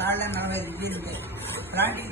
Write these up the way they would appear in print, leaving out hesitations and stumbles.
తాళ్ళ 40 డిగ్రీలు ఉంటాయి. అలాంటి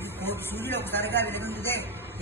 సూర్యుడు ఒకసారిగా వెలుగుంటే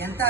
ఎంత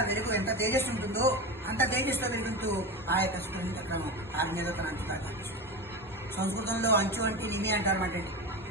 తేజస్సు ఉంటుందో అంత తేజస్సుతో వెలుగుతూ ఆ యొక్క చక్రము ఆజ్ఞలో తన అంచు దాటి సంస్కృతంలో అంచు అంటే నిమి అంటారు అన్నమాట.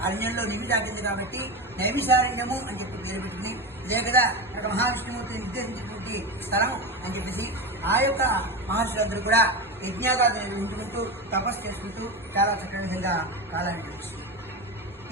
అరణ్యంలో నిమి దాటింది కాబట్టి నైమిషారణ్యము అని చెప్పి పేరు పెట్టుకుని ఇదే కదా అక్కడ మహావిష్ణుమూర్తిని నిర్దేశించినటువంటి స్థలం అని చెప్పేసి ఆ యొక్క మహర్షులందరూ కూడా యజ్ఞాగాలు నిర్వహించుకుంటూ తపస్సు చేసుకుంటూ చాలా చక్కని విధంగా కాలాన్ని గడిచింది.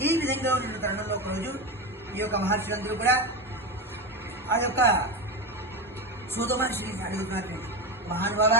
ఈ విధంగా ఉన్న తరుణంలో ఒక రోజు ఈ యొక్క మహర్షులందరూ కూడా ఆ యొక్క సూత మహర్షిని అడుగుతున్నట్టు, మహానుభావ,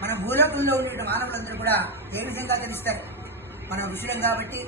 మన భూలోకంలో ఉండే మానవులందరూ కూడా ఏ విధంగా తెలుస్తారు? మనం ఋషులం కాబట్టి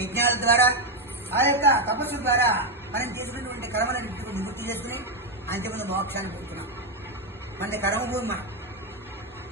యజ్ఞాల ద్వారా ఆ యొక్క తపస్సు ద్వారా మనం చేసుకున్నటువంటి కర్మలను నివృత్తి చేసుకుని అంతిమ మోక్షాన్ని పొందుతున్నాం. మన కర్మభూమి మనం.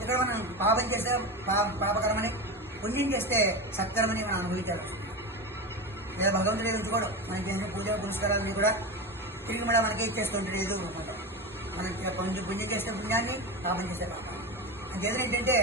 ఇక్కడ మనం పాపం చేస్తే పాపకర్మని, పుణ్యం చేస్తే సత్కర్మని మనం అనుభవించాలి. లేదా భగవంతుడే ఉంచుకోవడం, మనకి ఏమైనా పూజ పురస్కారాలని కూడా తిరిగి మళ్ళీ మనకి ఇచ్చేస్తుంటాడు ఏదో రూపంలో. మనకి పుణ్యం చేస్తే పుణ్యాన్ని, పాపం చేస్తే పాపాన్ని. అంతేదో ఏంటంటే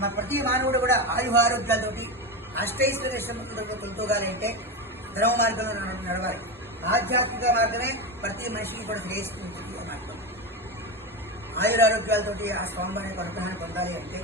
మన ప్రతి మానవుడు కూడా ఆయురారోగ్యాలతోటి అష్టైశ్వర్యములతో తొలుతోగాలంటే ధర్మ మార్గంలో నడవాలి. ఆధ్యాత్మిక మార్గమే ప్రతి మనిషికి కూడా శ్రేయస్సుంటుంది మార్గం. ఆయురారోగ్యాలతోటి ఆ స్వామివారి యొక్క అనుగ్రహాన్ని పొందాలి అంటే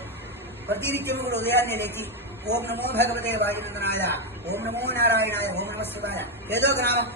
ప్రతి నిత్యము కూడా ఉదయాన్నే లేచి ఓం నమో భగవతే వాయునందనాయ, ఓం నమో నారాయణాయ, ఓం నమస్కృతాయ, ఏదో ఒక నామం.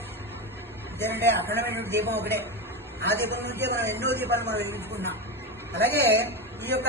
ఇదేంటంటే అఖండమైనటువంటి దీపం ఒకటే. ఆ దీపం నుంచే మనం ఎన్నో దీపాలను మనం వెలిగించుకున్నాం. అలాగే ఈ యొక్క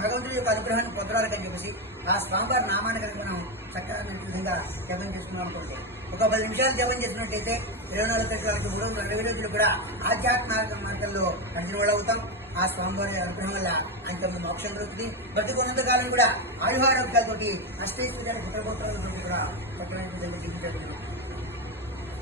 భగవంతుడి యొక్క అనుగ్రహాన్ని పొందడాలని చెప్పేసి ఆ స్వామివారి నామాన్ని కనుక మనం చక్కగా విధంగా జపం చేసుకున్నాం అనుకోండి, ఒక 10 నిమిషాలు జపం చేసినట్టయితే 24 గంటలకు 360 రోజులు కూడా ఆధ్యాత్మిక మార్గంలో నడిచిన వాళ్ళు అవుతాం. ఆ స్వామివారి అనుగ్రహం వల్ల అంత మోక్షం దొరుకుతుంది. బతికున్నంత కాలం కూడా ఆయురారోగ్యాలతోటి అష్టైశ్వర్యాలు పుత్రగోత్రాలతో కూడా చక్కమైన విధంగా జీవించడం.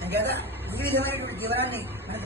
అంతేదా ఈ విధమైనటువంటి జీవనాన్ని మనకు